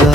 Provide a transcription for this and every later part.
కాగా.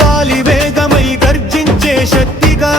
గాలి వేగమై గర్జించే శక్తిగా,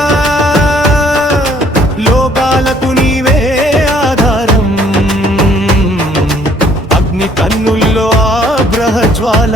లోకాలకు నీవే ఆధారం. అగ్ని కన్నుల్లో ఆగ్రహ జ్వాల,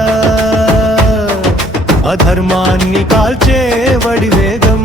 అధర్మాన్ని కాల్చే వడి వేగం.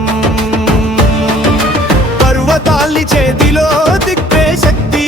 పర్వతాల్ని చేతిలో తిప్పే శక్తి,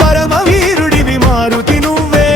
పరమవీరుడివి మారుతి నువ్వే.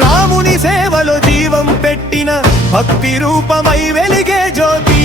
రాముని సేవలో జీవం పెట్టిన భక్తి రూపమై వెలిగే జ్యోతి.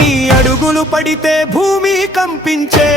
నీ అడుగులు పడితే భూమి కంపించే,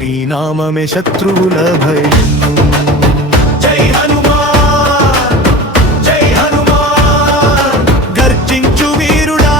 నీ నామమే శత్రువుల భయం. జై హనుమాన్, జై హనుమాన్, గర్జించు వీరుడా.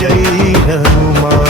జై హనుమాన్.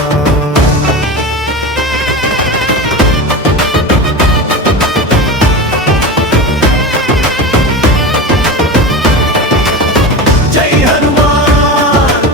జై హనుమాన్,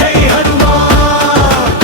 జై హనుమాన్.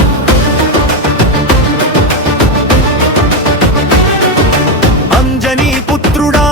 అంజనీ పుత్రుడా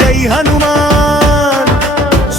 జై హనుమాన్,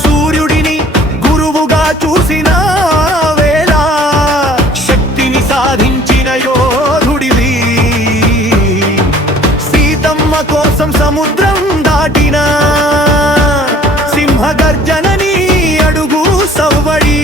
సూర్యుడిని గురువుగా చూసిన వేళ శక్తిని సాధించిన యోధుడివి. సీతమ్మ కోసం సముద్రం దాటిన సింహగర్జనని అడుగు సవ్వడి.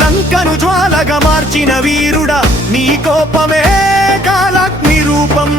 లంకను జ్వాలగా మార్చిన వీరుడా, నీ కోపమే కాలాగ్ని రూపం.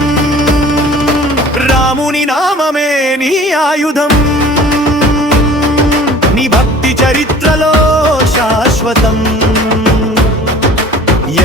రాముని నామమే నీ ఆయుధం, నీ భక్తి చరిత్రలో శాశ్వతం.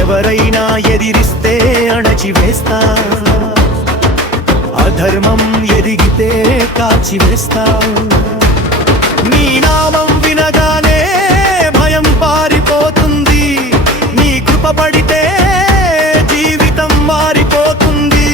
ఎవరైనా ఎదిరిస్తే అణచివేస్తా, అధర్మం ఎదిగితే కాల్చివేస్తా. నీ నామం వినగానే భయం పారిపోతుంది, నీ కృప పడితే జీవితం మారిపోతుంది.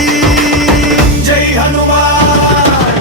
జై హనుమాన్,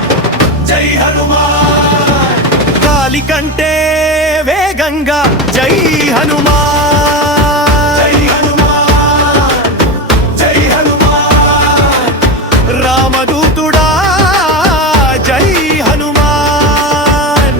జై హనుమాన్, గాలి కంటే వేగంగా జై హనుమాన్. జై హనుమాన్, జై హనుమాన్, రామదూతుడా జై హనుమాన్.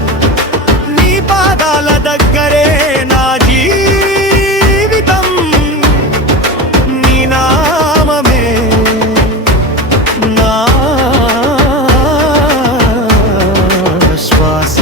నీ పాదాల దగ్గరే నా జీవితం, నీ నామమే నా శ్వాస.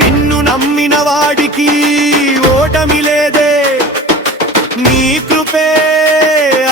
నిన్ను నమ్మిన వాడికి ఓటమి లేదే, నీ కృపే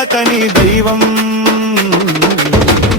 అతని దైవం.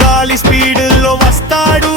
గాలి స్పీడుల్లో వస్తాడు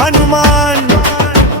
హనుమాన్,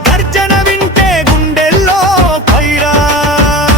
గర్జన వింటే గుండెల్లో భైరాన్.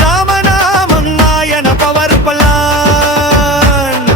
రామనామం ఆయన పవర్ ప్లాన్,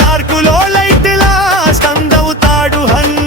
డార్కులో లైట్ లా స్టండ్ అవుతాడు హన్.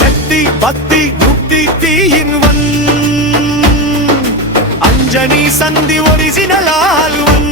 శక్తి భక్తి ముక్తి 3-in-1, అంజనీ సంధి ఒరిజినల్ ఆల్-1.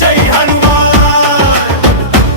జై హనుమాన్,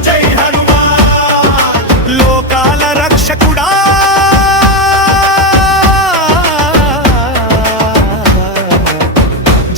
జై హనుమాన్, లోకాల రక్షకుడా.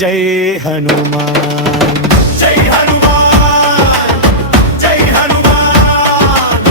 జై హనుమాన్, జై హనుమాన్, జై హనుమాన్,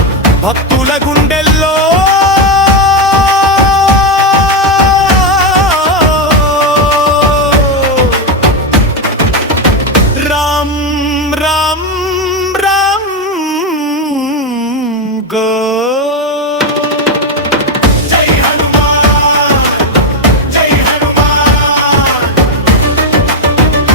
భక్తుల గుండెల్లో